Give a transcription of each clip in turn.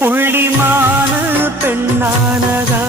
புள்ளிமானு பெண்ணானதா,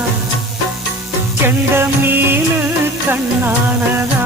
கெண்ட மீனு கண்ணானதா,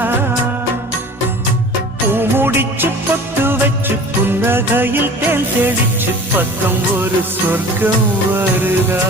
பூமுடிச்சு பொட்டு வச்சு புன்னகையில் தேன் தெளிச்சு பக்கம் ஒரு சொர்க்கம் வருதா.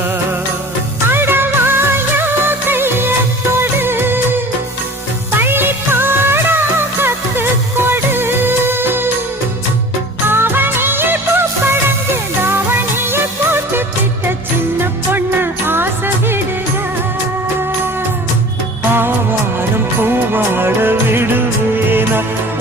ஆவாரம் பூவாட விடுவேனா,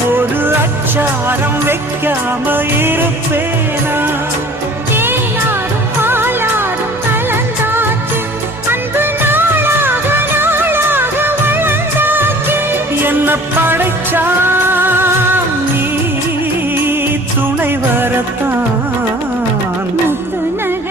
ஒரு அச்சாரம் வைக்காம